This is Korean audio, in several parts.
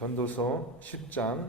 전도서 10장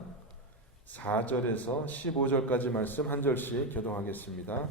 4절에서 15절까지 말씀 한 절씩 교독하겠습니다.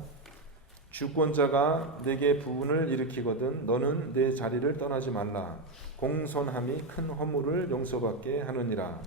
주권자가 내게 부분을 일으키거든 너는 내 자리를 떠나지 말라. 공손함이 큰 허물을 용서받게 하느니라.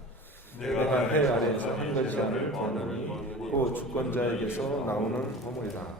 내가 해 아래에서 한 가지 안을 구하노니 그 주권자에게서 나오는 허물이라.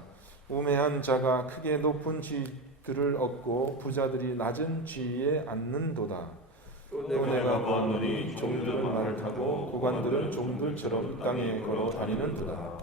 우매한 자가 크게 높은 지위들을 얻고 부자들이 낮은 지위에 앉는도다. 또 내가 보았노니 종들은 말을 타고 고관들은 종들처럼 땅에 걸어 다니는도다.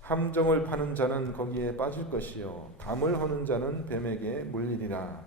함정을 파는 자는 거기에 빠질 것이요 담을 허는 자는 뱀에게 물리리라.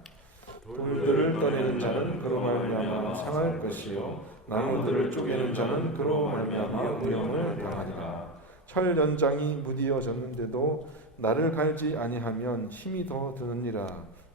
돌들을 떠내는 자는 그로 말미암아 상할 것이요 나무들을 쪼개는 자는 그로 말미암아 무형을 당하리라. 철 연장이 무디어졌는데도 나를 갈지 아니하면 힘이 더 드느니라.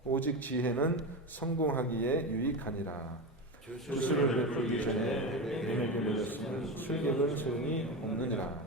오직 지혜는 성공하기에 유익하니라. 주술을 베풀기 전에 뱀에게 물렸으면 술객은 소용이 없느니라.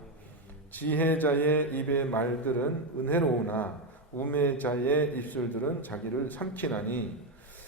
지혜자의 입의 말들은 은혜로우나 우매자의 입술들은 자기를 삼키나니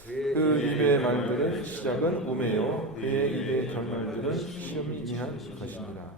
그 입의 말들은 시작은 우매요 그의 입의 결말들은 시험이 미한 것이니라.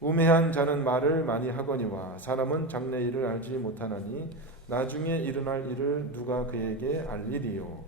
우매한 자는 말을 많이 하거니와 사람은 장래 일을 알지 못하나니 나중에 일어날 일을 누가 그에게 알리리요.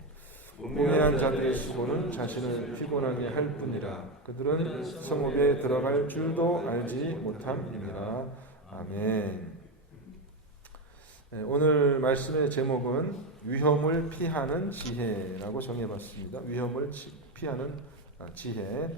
우매한 자들의 수고는 자신을 피곤하게 할 뿐이라. 그들은 성읍에 들어갈 줄도 알지 못함이니라. 아멘. 오늘 말씀의 제목은 위험을 피하는 지혜라고 정해봤습니다. 위험을 피하는 지혜.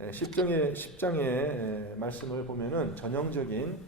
10장의 말씀을 보면은 전형적인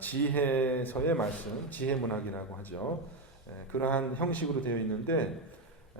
지혜서의 말씀, 지혜문학이라고 하죠. 그러한 형식으로 되어 있는데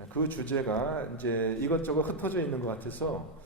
그 주제가 이제 이것저것 흩어져 있는 것 같아서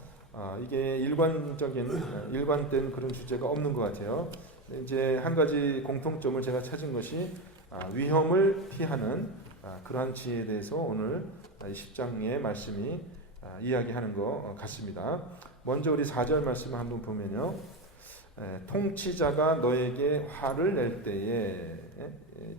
이게 일관된 그런 주제가 없는 것 같아요. 이제 한 가지 공통점을 제가 찾은 것이 위험을 피하는 그러한 지혜에 대해서 오늘 10장의 말씀이 이야기하는 것 같습니다. 먼저 우리 4절 말씀을 한번 보면요. 통치자가 너에게 화를 낼 때에,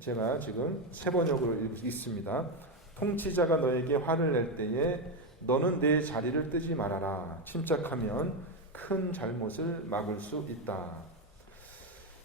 제가 지금 세번역으로 읽습니다. 통치자가 너에게 화를 낼 때에 너는 내 자리를 뜨지 말아라. 침착하면 큰 잘못을 막을 수 있다.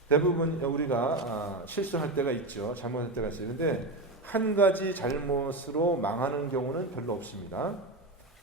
대부분 우리가 실수할 때가 있죠. 잘못할 때가 있어요. 근데 한 가지 잘못으로 망하는 경우는 별로 없습니다.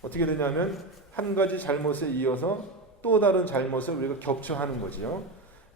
어떻게 되냐면 한 가지 잘못에 이어서 또 다른 잘못을 우리가 겹쳐하는 거죠.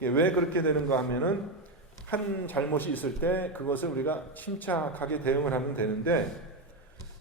왜 그렇게 되는가 하면은 한 잘못이 있을 때 그것을 우리가 침착하게 대응을 하면 되는데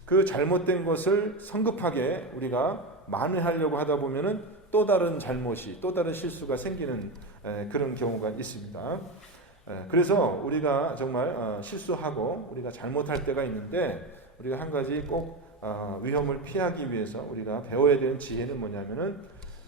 그 잘못된 것을 성급하게 우리가 만회하려고 하다 보면은 또 다른 잘못이, 또 다른 실수가 생기는 그런 경우가 있습니다. 그래서 우리가 정말 실수하고 우리가 잘못할 때가 있는데 우리가 한 가지 꼭 위험을 피하기 위해서 우리가 배워야 되는 지혜는 뭐냐면은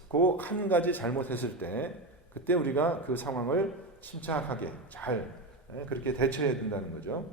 그 한 가지 잘못했을 때 그때 우리가 그 상황을 침착하게 잘 그렇게 대처해야 된다는 거죠.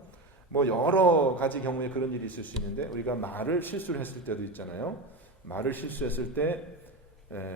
뭐 여러 가지 경우에 그런 일이 있을 수 있는데 우리가 말을 실수를 했을 때도 있잖아요. 말을 실수했을 때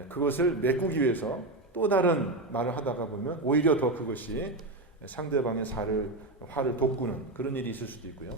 그것을 메꾸기 위해서 또 다른 말을 하다가 보면 오히려 더 그것이 상대방의 화를 돋구는 그런 일이 있을 수도 있고요.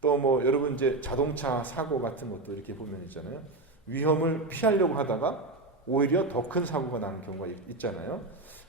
또 뭐 여러분 이제 자동차 사고 같은 것도 이렇게 보면 있잖아요. 위험을 피하려고 하다가 오히려 더 큰 사고가 나는 경우가 있잖아요.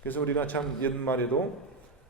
그래서 우리가 참 옛말에도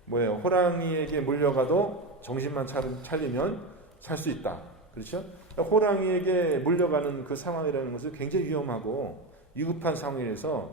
호랑이에게 물려가도 정신만 차리면 살 수 있다. 그렇죠? 호랑이에게 물려가는 그 상황이라는 것은 굉장히 위험하고 위급한 상황에서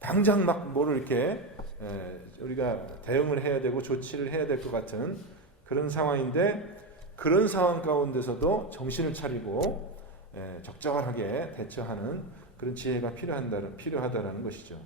당장 막 뭐를 이렇게 우리가 대응을 해야 되고 조치를 해야 될 것 같은 그런 상황인데 그런 상황 가운데서도 정신을 차리고 적절하게 대처하는 그런 지혜가 필요하다라는 것이죠.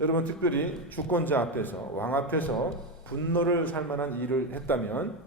여러분 특별히 주권자 앞에서 왕 앞에서 분노를 살 만한 일을 했다면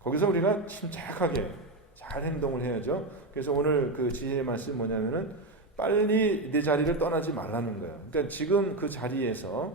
거기서 우리가 침착하게 잘 행동을 해야죠. 그래서 오늘 그 지혜의 말씀이 뭐냐면은 빨리 내 자리를 떠나지 말라는 거예요. 그러니까 지금 그 자리에서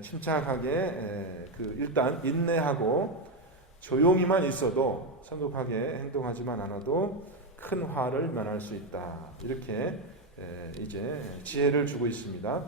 침착하게 일단 인내하고 조용히만 있어도 성급하게 행동하지만 않아도 큰 화를 면할 수 있다. 이렇게 이제 지혜를 주고 있습니다.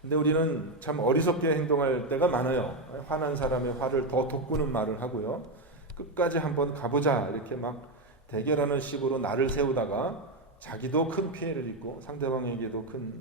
근데 우리는 참 어리석게 행동할 때가 많아요. 화난 사람의 화를 더 돋구는 말을 하고요. 끝까지 한번 가보자 이렇게 막 대결하는 식으로 날을 세우다가 자기도 큰 피해를 입고 상대방에게도 큰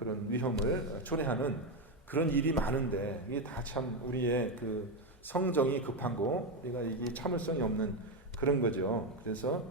그런 위험을 초래하는 그런 일이 많은데 이게 다 참 우리의 그 성정이 급하고 우리가 이게 참을성이 없는 그런 거죠. 그래서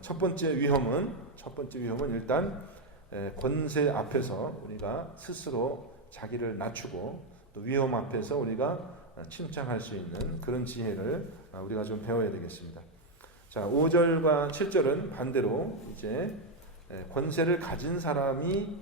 첫 번째 위험은 일단 권세 앞에서 우리가 스스로 자기를 낮추고 또 위험 앞에서 우리가 침착할 수 있는 그런 지혜를 우리가 좀 배워야 되겠습니다. 자, 5절과 7절은 반대로 이제 권세를 가진 사람이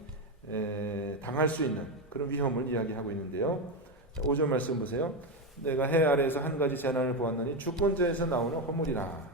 당할 수 있는 그런 위험을 이야기하고 있는데요. 5절 말씀 보세요. 내가 해 아래에서 한 가지 재난을 보았느니 주권자에서 나오는 허물이라.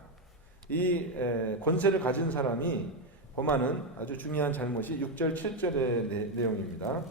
이 권세를 가진 사람이 범하는 아주 중요한 잘못이 6절 7절의 내용입니다.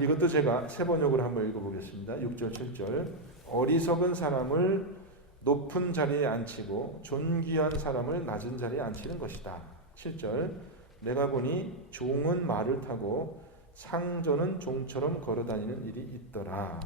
이것도 제가 세 번역으로 한번 읽어보겠습니다. 6절 7절 어리석은 사람을 높은 자리에 앉히고 존귀한 사람을 낮은 자리에 앉히는 것이다. 7절 내가 보니 종은 말을 타고 상전은 종처럼 걸어다니는 일이 있더라.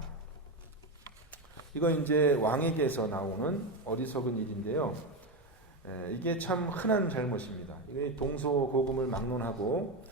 이거 이제 왕에게서 나오는 어리석은 일인데요. 이게 참 흔한 잘못입니다. 이게 동서고금을 막론하고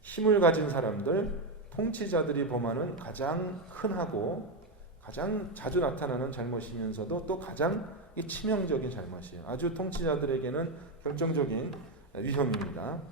힘을 가진 사람들, 통치자들이 범하는 가장 흔하고 가장 자주 나타나는 잘못이면서도 또 가장 치명적인 잘못이에요. 아주 통치자들에게는 결정적인 위험입니다.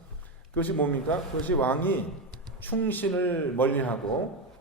그것이 뭡니까? 그것이 왕이 충신을 멀리하고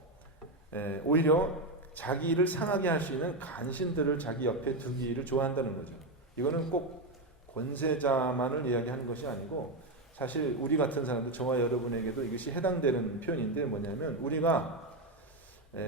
오히려 자기를 상하게 할 수 있는 간신들을 자기 옆에 두기를 좋아한다는 거죠. 이거는 꼭 권세자만을 이야기하는 것이 아니고 사실 우리 같은 사람들, 저와 여러분에게도 이것이 해당되는 표현인데 뭐냐면 우리가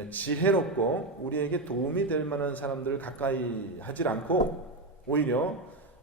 지혜롭고 우리에게 도움이 될 만한 사람들을 가까이 하질 않고 오히려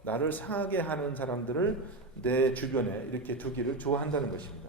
나를 상하게 하는 사람들을 내 주변에 이렇게 두기를 좋아한다는 것입니다.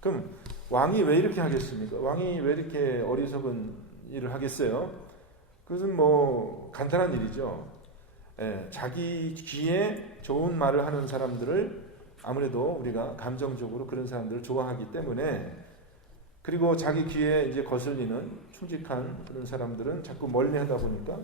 그럼 왕이 왜 이렇게 하겠습니까? 왕이 왜 이렇게 어리석은 일을 하겠어요? 그것은 뭐 간단한 일이죠. 자기 귀에 좋은 말을 하는 사람들을 아무래도 우리가 감정적으로 그런 사람들을 좋아하기 때문에 그리고 자기 귀에 이제 거슬리는 충직한 그런 사람들은 자꾸 멀리하다 보니까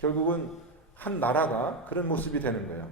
결국은 한 나라가 그런 모습이 되는 거예요.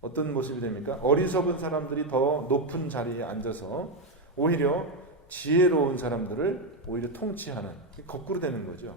어떤 모습이 됩니까? 어리석은 사람들이 더 높은 자리에 앉아서 오히려 지혜로운 사람들을 오히려 통치하는 거꾸로 되는 거죠.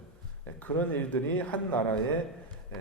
그런 일들이 한 나라에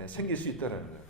생길 수 있다는 거예요.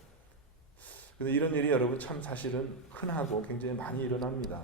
근데 이런 일이 여러분 참 사실은 흔하고 굉장히 많이 일어납니다.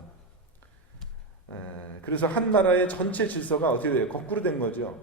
그래서 한 나라의 전체 질서가 어떻게 돼요? 거꾸로 된 거죠.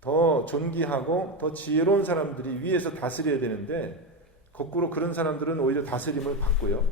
더 존귀하고 더 지혜로운 사람들이 위에서 다스려야 되는데 거꾸로 그런 사람들은 오히려 다스림을 받고요.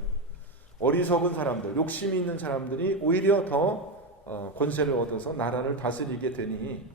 어리석은 사람들, 욕심이 있는 사람들이 오히려 더 권세를 얻어서 나라를 다스리게 되니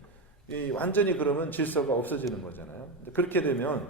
완전히 그러면 질서가 없어지는 거잖아요. 그렇게 되면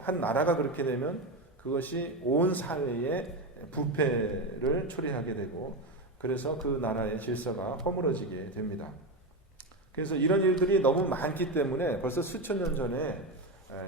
한 나라가 그렇게 되면 그것이 온 사회에 부패를 초래하게 되고 그래서 그 나라의 질서가 허물어지게 됩니다. 그래서 이런 일들이 너무 많기 때문에 벌써 수천 년 전에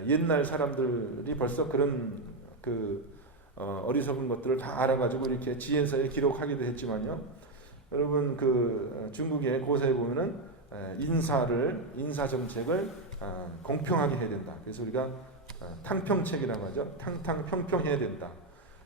옛날 사람들이 벌써 그런 어리석은 것들을 다 알아가지고 이렇게 지혜서에 기록하기도 했지만요. 여러분 그 중국의 고사에 보면은 인사 정책을 공평하게 해야 된다. 그래서 우리가 탕평책이라고 하죠. 탕탕평평해야 된다.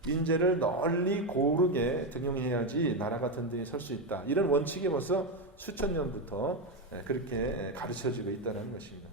인재를 널리 고르게 등용해야지 나라가 든든히 설 수 있다. 이런 원칙이 벌써 수천 년부터 그렇게 가르쳐지고 있다는 것입니다.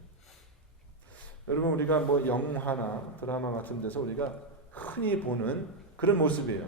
여러분 우리가 뭐 영화나 드라마 같은 데서 우리가 흔히 보는 그런 모습이에요.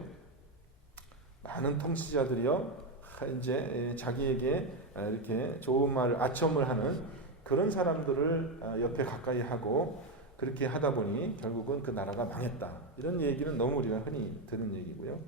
많은 통치자들이요 이제 자기에게 이렇게 좋은 말을 아첨을 하는 그런 사람들을 옆에 가까이 하고 그렇게 하다 보니 결국은 그 나라가 망했다. 이런 얘기는 너무 우리가 흔히 듣는 얘기고요.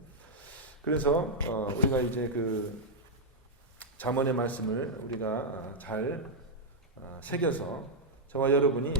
그래서 우리가 이제 그 잠언의 말씀을 우리가 잘 새겨서 저와 여러분이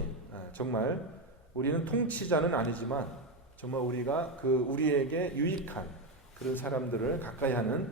정말 우리는 통치자는 아니지만 정말 우리가 우리에게 유익한 그런 사람들을 가까이 하는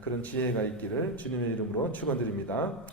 그런 지혜가 있기를 주님의 이름으로 축원드립니다.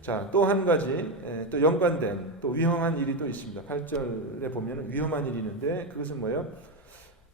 자, 또 한 가지 또 연관된 또 위험한 일이 또 있습니다. 8절에 보면 위험한 일이 있는데 그것은 뭐예요?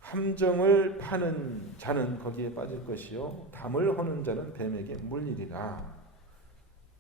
함정을 파는 자는 거기에 빠질 것이요 담을 허는 자는 뱀에게 물리리라.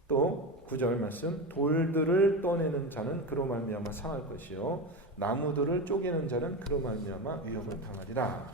또 9절 말씀 돌들을 떠내는 자는 그로 말미암아 상할 것이요 나무들을 쪼개는 자는 그로 말미암아 위험을 당하리라.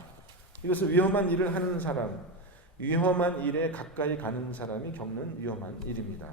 이것은 위험한 일을 하는 사람, 위험한 일에 가까이 가는 사람이 겪는 위험한 일입니다.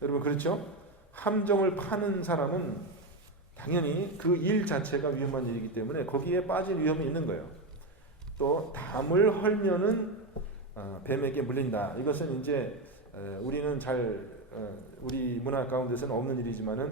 여러분 그렇죠? 함정을 파는 사람은 당연히 그 일 자체가 위험한 일이기 때문에 거기에 빠질 위험이 있는 거예요. 또 담을 헐면은 뱀에게 물린다. 이것은 이제 우리는 우리 문화 가운데서는 없는 일이지만은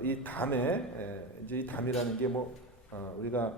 이 담에 이제 이 담이라는 게 우리가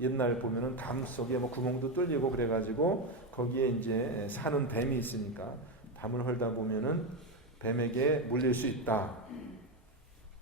옛날 보면은 담 속에 구멍도 뚫리고 그래가지고 거기에 이제 사는 뱀이 있으니까 담을 헐다 보면은 뱀에게 물릴 수 있다.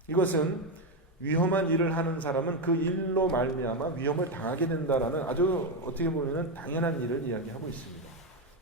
이것은 위험한 일을 하는 사람은 그 일로 말미암아 위험을 당하게 된다라는 아주 어떻게 보면은 당연한 일을 이야기하고 있습니다.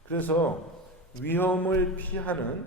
그래서 위험을 피하는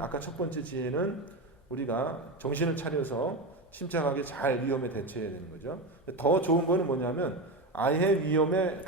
아까 첫 번째 지혜는 우리가 정신을 차려서 침착하게 잘 위험에 대처해야 되는 거죠. 더 좋은 거는 뭐냐면 아예 위험에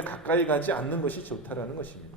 가까이 가지 않는 것이 좋다라는 것입니다.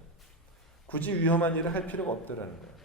굳이 위험한 일을 할 필요가 없다라는 거예요.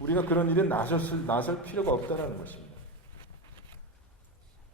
우리가 그런 일에 나설 필요가 없다라는 것입니다.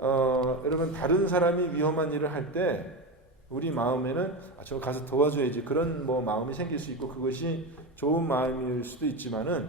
여러분 다른 사람이 위험한 일을 할 때 우리 마음에는 저 가서 도와줘야지 그런 마음이 생길 수 있고 그것이 좋은 마음일 수도 있지만은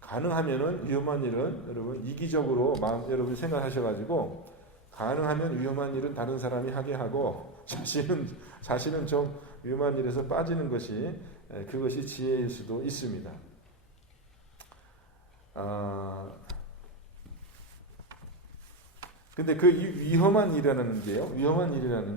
가능하면은 위험한 일은 여러분 이기적으로 여러분 생각하셔가지고 가능하면 위험한 일은 다른 사람이 하게 하고 자신은 좀 위험한 일에서 빠지는 것이 그것이 지혜일 수도 있습니다. 근데 그 위험한 일이라는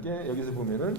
게 여기서 보면은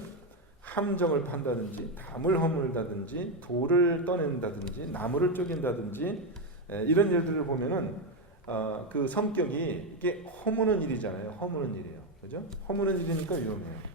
함정을 판다든지 담을 허물다든지 돌을 떠낸다든지 나무를 쪼갠다든지 이런 일들을 보면은 그 성격이 이게 허무는 일이잖아요. 허무는 일이에요. 그죠? 허무는 일이니까 위험해요.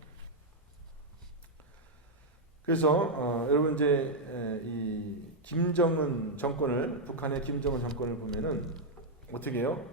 그래서 여러분 이제 이 북한의 김정은 정권을 보면은 어떻게 해요?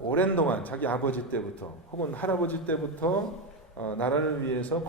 오랜 동안 자기 아버지 때부터 혹은 할아버지 때부터 나라를 위해서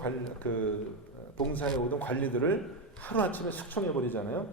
봉사해 오던 관리들을 하루아침에 숙청해 버리잖아요.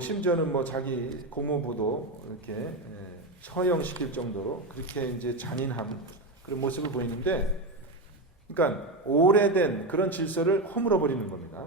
심지어는 자기 고모부도 이렇게 처형시킬 정도로 그렇게 이제 잔인한 그런 모습을 보이는데, 그러니까 오래된 그런 질서를 허물어 버리는 겁니다.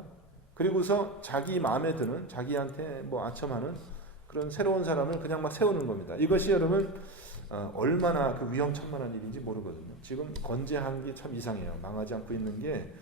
그리고서 자기 마음에 드는 자기한테 아첨하는 그런 새로운 사람을 그냥 막 세우는 겁니다. 이것이 여러분 얼마나 그 위험천만한 일인지 모르거든요. 지금 건재한 게 참 이상해요. 망하지 않고 있는 게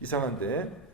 이상한데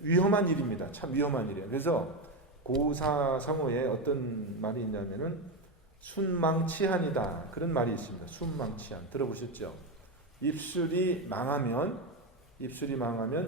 위험한 일입니다. 참 위험한 일이에요. 그래서 고사성어에 어떤 말이 있냐면은 순망치한이다 그런 말이 있습니다. 순망치한 들어보셨죠? 입술이 망하면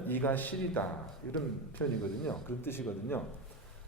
이가 시리다 이런 표현이거든요. 그런 뜻이거든요.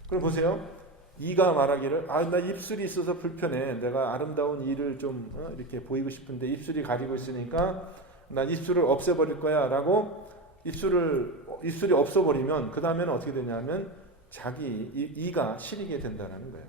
그럼 보세요. 이가 말하기를 나 입술이 있어서 불편해. 내가 아름다운 이를 좀 이렇게 보이고 싶은데 입술이 가리고 있으니까 나 입술을 없애버릴 거야 라고 입술이 없어버리면 그 다음에는 어떻게 되냐면 자기 이가 시리게 된다는 거예요.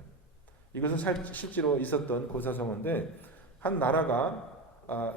이것은 실제로 있었던 고사성어인데 한 나라가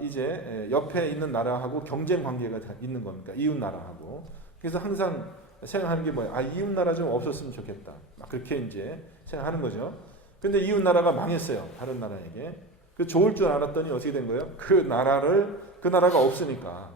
이제 옆에 있는 나라하고 경쟁 관계가 있는 겁니까? 이웃 나라하고. 그래서 항상 생각하는 게 뭐예요? 이웃 나라 좀 없었으면 좋겠다. 그렇게 이제 생각하는 거죠. 근데 이웃 나라가 망했어요. 다른 나라에게. 그 좋을 줄 알았더니 어떻게 된 거예요? 그 나라가 없으니까.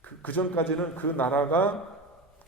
그 전까지는 그 나라가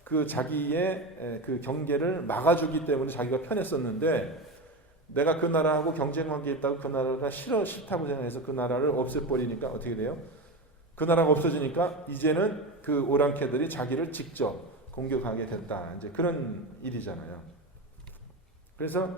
그 자기의 그 경계를 막아주기 때문에 자기가 편했었는데, 내가 그 나라하고 경쟁 관계에 있다고 그 나라가 싫다고 생각해서 그 나라를 없애버리니까 어떻게 돼요? 그 나라가 없어지니까 이제는 그 오랑캐들이 자기를 직접 공격하게 됐다. 이제 그런 일이잖아요. 그래서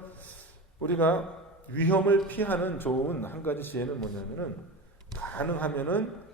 우리가 위험을 피하는 좋은 한 가지 지혜는 뭐냐면은 가능하면은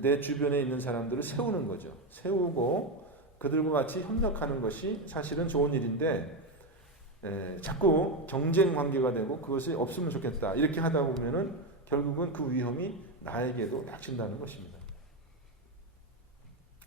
내 주변에 있는 사람들을 세우는 거죠. 세우고 그들과 같이 협력하는 것이 사실은 좋은 일인데 자꾸 경쟁 관계가 되고 그것이 없으면 좋겠다 이렇게 하다 보면은 결국은 그 위험이 나에게도 닥친다는 것입니다.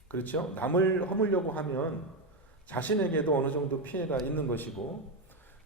그렇죠? 남을 허물려고 하면 자신에게도 어느 정도 피해가 있는 것이고,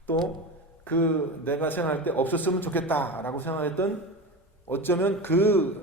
또 그 내가 생각할 때 없었으면 좋겠다라고 생각했던 어쩌면 그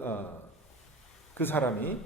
사람이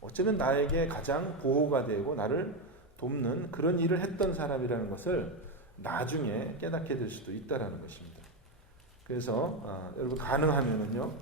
어쩌면 나에게 가장 보호가 되고 나를 돕는 그런 일을 했던 사람이라는 것을 나중에 깨닫게 될 수도 있다라는 것입니다. 그래서 여러분 가능하면은요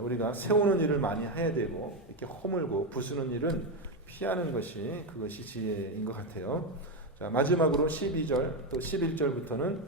우리가 세우는 일을 많이 해야 되고 이렇게 허물고 부수는 일은 피하는 것이 그것이 지혜인 것 같아요. 자, 마지막으로 12절 또 11절부터는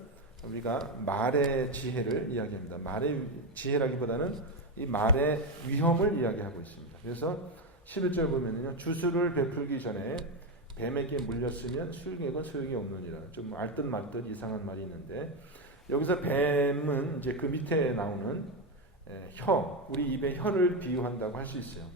우리가 말의 지혜를 이야기합니다. 말의 지혜라기보다는 이 말의 위험을 이야기하고 있습니다. 그래서 11절 보면요, 주술을 베풀기 전에 뱀에게 물렸으면 술객은 소용이 없느니라. 좀 알듯 말듯 이상한 말이 있는데, 여기서 뱀은 이제 그 밑에 나오는 혀, 우리 입의 혀를 비유한다고 할 수 있어요.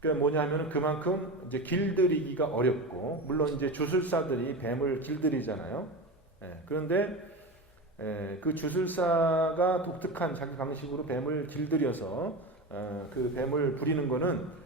그러니까 뭐냐면은 그만큼 이제 길들이기가 어렵고, 물론 이제 주술사들이 뱀을 길들이잖아요. 그런데 그 주술사가 독특한 자기 방식으로 뱀을 길들여서 그 뱀을 부리는 거는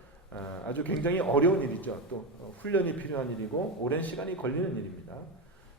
아주 굉장히 어려운 일이죠. 또 훈련이 필요한 일이고 오랜 시간이 걸리는 일입니다.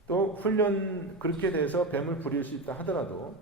또 훈련 그렇게 돼서 뱀을 부릴 수 있다 하더라도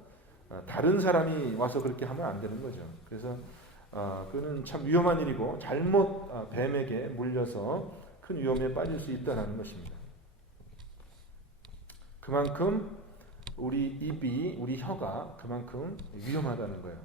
다른 사람이 와서 그렇게 하면 안 되는 거죠. 그래서 그는 참 위험한 일이고 잘못 뱀에게 물려서 큰 위험에 빠질 수 있다는 것입니다. 그만큼 우리 입이, 우리 혀가 그만큼 위험하다는 거예요.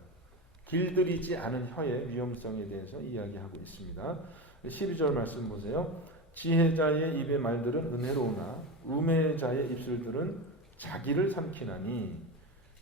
길들이지 않은 혀의 위험성에 대해서 이야기하고 있습니다. 12절 말씀 보세요. 지혜자의 입의 말들은 은혜로우나 우매자의 입술들은 자기를 삼키나니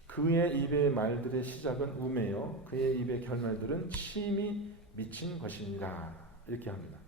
그의 입의 말들의 시작은 우매요 그의 입의 결말들은 침이 미친 것이니라. 이렇게 합니다.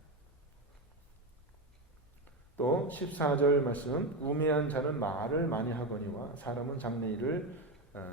또 14절 말씀, 우매한 자는 말을 많이 하거니와 사람은 장래일을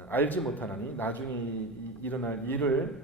알지 못하나니 나중에 일어날 일을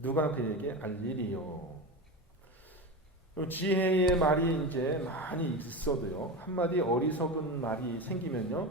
누가 그에게 알리리요. 지혜의 말이 이제 많이 있어도요, 한마디 어리석은 말이 생기면요,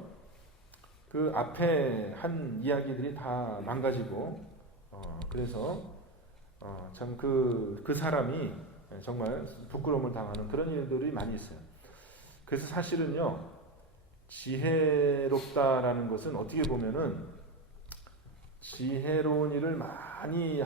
그 앞에 한 이야기들이 다 망가지고, 그래서 참 그 사람이 정말 부끄러움을 당하는 그런 일들이 많이 있어요. 그래서 사실은요, 지혜롭다라는 것은 어떻게 보면은 지혜로운 일을 많이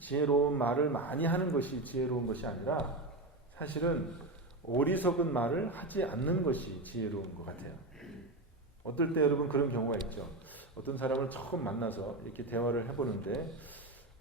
지혜로운 말을 많이 하는 것이 지혜로운 것이 아니라 사실은 어리석은 말을 하지 않는 것이 지혜로운 것 같아요. 어떨 때 여러분 그런 경우가 있죠. 어떤 사람을 처음 만나서 이렇게 대화를 해보는데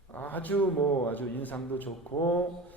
아주 인상도 좋고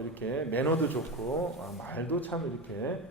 이렇게 매너도 좋고 말도 참 이렇게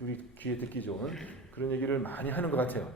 우리 귀에 듣기 좋은 그런 얘기를 많이 하는 것 같아요.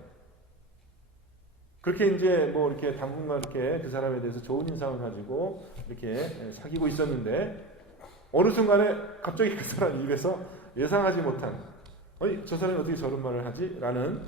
그렇게 이제 이렇게 당분간 이렇게 그 사람에 대해서 좋은 인상을 가지고 이렇게 사귀고 있었는데 어느 순간에 갑자기 그 사람 입에서 예상하지 못한 저 사람이 어떻게 저런 말을 하지? 라는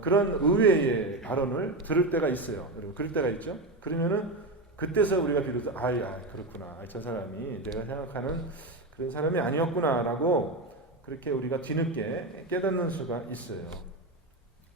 그런 의외의 발언을 들을 때가 있어요. 여러분 그럴 때가 있죠. 그러면은 그때서 우리가 비로소 그렇구나. 저 사람이 내가 생각하는 그런 사람이 아니었구나 라고 그렇게 우리가 뒤늦게 깨닫는 수가 있어요.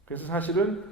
그래서 사실은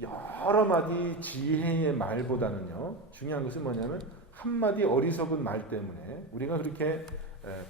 여러 마디 지혜의 말보다는요, 중요한 것은 뭐냐면 한마디 어리석은 말 때문에 우리가 그렇게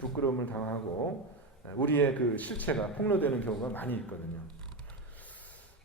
부끄러움을 당하고 우리의 그 실체가 폭로되는 경우가 많이 있거든요.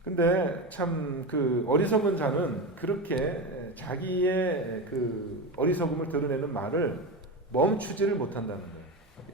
근데 참 그 어리석은 자는 그렇게 자기의 그 어리석음을 드러내는 말을 멈추지를 못한다는 거예요.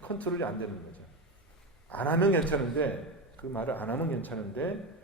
컨트롤이 안 되는 거죠. 안 하면 괜찮은데, 그 말을 안 하면 괜찮은데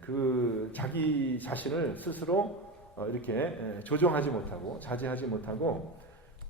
그 자기 자신을 스스로 이렇게 조정하지 못하고 자제하지 못하고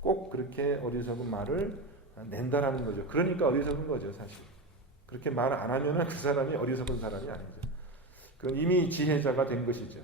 꼭 그렇게 어리석은 말을 낸다라는 거죠. 그러니까 어리석은 거죠, 사실. 그렇게 말 안 하면은 그 사람이 어리석은 사람이 아니죠. 그건 이미 지혜자가 된 것이죠.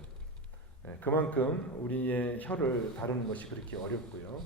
그만큼 우리의 혀를 다루는 것이 그렇게 어렵고요.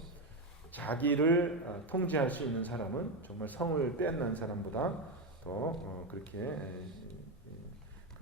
자기를 통제할 수 있는 사람은 정말 성을 빼앗는 사람보다 더 그렇게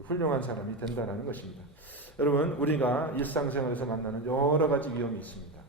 훌륭한 사람이 된다는 것입니다. 여러분, 우리가 일상생활에서 만나는 여러 가지 위험이 있습니다.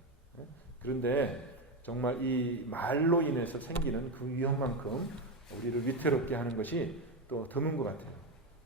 그런데 정말 이 말로 인해서 생기는 그 위험만큼 우리를 위태롭게 하는 것이 또 드문 것 같아요.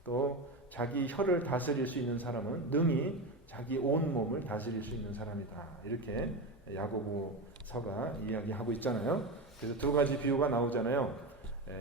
또 자기 혀를 다스릴 수 있는 사람은 능히 자기 온 몸을 다스릴 수 있는 사람이다. 이렇게 야고보서가 이야기하고 있잖아요. 그래서 두 가지 비유가 나오잖아요.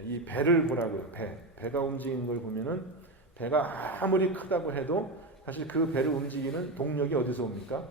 이 배를 보라고요. 배가 움직이는 걸 보면은 배가 아무리 크다고 해도 사실 그 배를 움직이는 동력이 어디서 옵니까?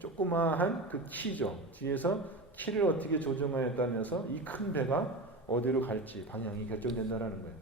조그마한 그 키죠. 뒤에서 키를 어떻게 조정하에 따라서 이 큰 배가 어디로 갈지 방향이 결정된다라는 거예요.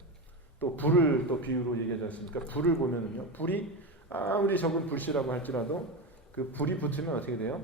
또 불을 또 비유로 얘기하지 않습니까? 불을 보면은요, 불이 아무리 적은 불씨라고 할지라도 그 불이 붙으면 어떻게 돼요?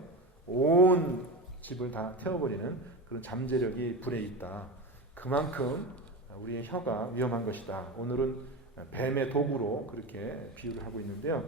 온 집을 다 태워버리는 그런 잠재력이 불에 있다. 그만큼 우리의 혀가 위험한 것이다. 오늘은 뱀의 도구로 그렇게 비유를 하고 있는데요.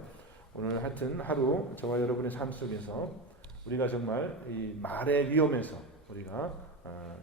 오늘 하여튼 하루 저와 여러분의 삶 속에서 우리가 정말 이 말의 위험에서 우리가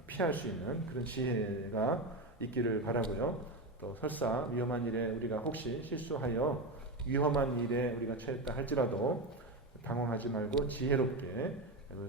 피할 수 있는 그런 지혜가 있기를 바라고요. 또 설사 위험한 일에 우리가 혹시 실수하여 위험한 일에 우리가 처했다 할지라도 당황하지 말고 지혜롭게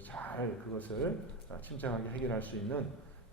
잘 그것을 침착하게 해결할 수 있는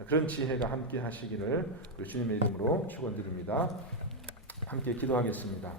그런 지혜가 함께 하시기를 우리 주님의 이름으로 축원드립니다. 함께 기도하겠습니다.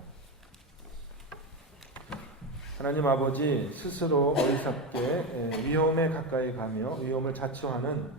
하나님 아버지, 스스로 어리석게 위험에 가까이 가며 위험을 자초하는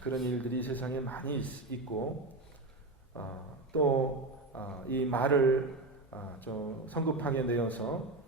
그런 일들이 세상에 많이 있고 또 이 말을 성급하게 내어서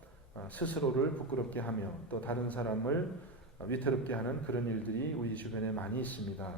스스로를 부끄럽게 하며 또 다른 사람을 위태롭게 하는 그런 일들이 우리 주변에 많이 있습니다.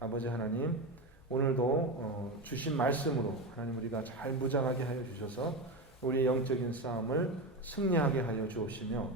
아버지 하나님, 오늘도 주신 말씀으로 하나님 우리가 잘 무장하게 하여 주셔서 우리의 영적인 싸움을 승리하게 하여 주옵시며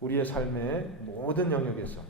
우리의 삶의 모든 영역에서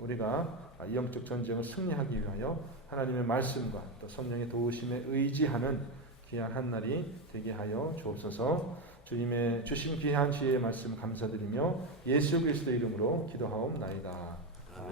우리가 이 영적 전쟁을 승리하기 위하여 하나님의 말씀과 또 성령의 도우심에 의지하는 귀한 한날이 되게 하여 주옵소서. 주님의 주신 귀한 지혜의 말씀 감사드리며 예수 그리스도의 이름으로 기도하옵나이다.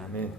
아멘.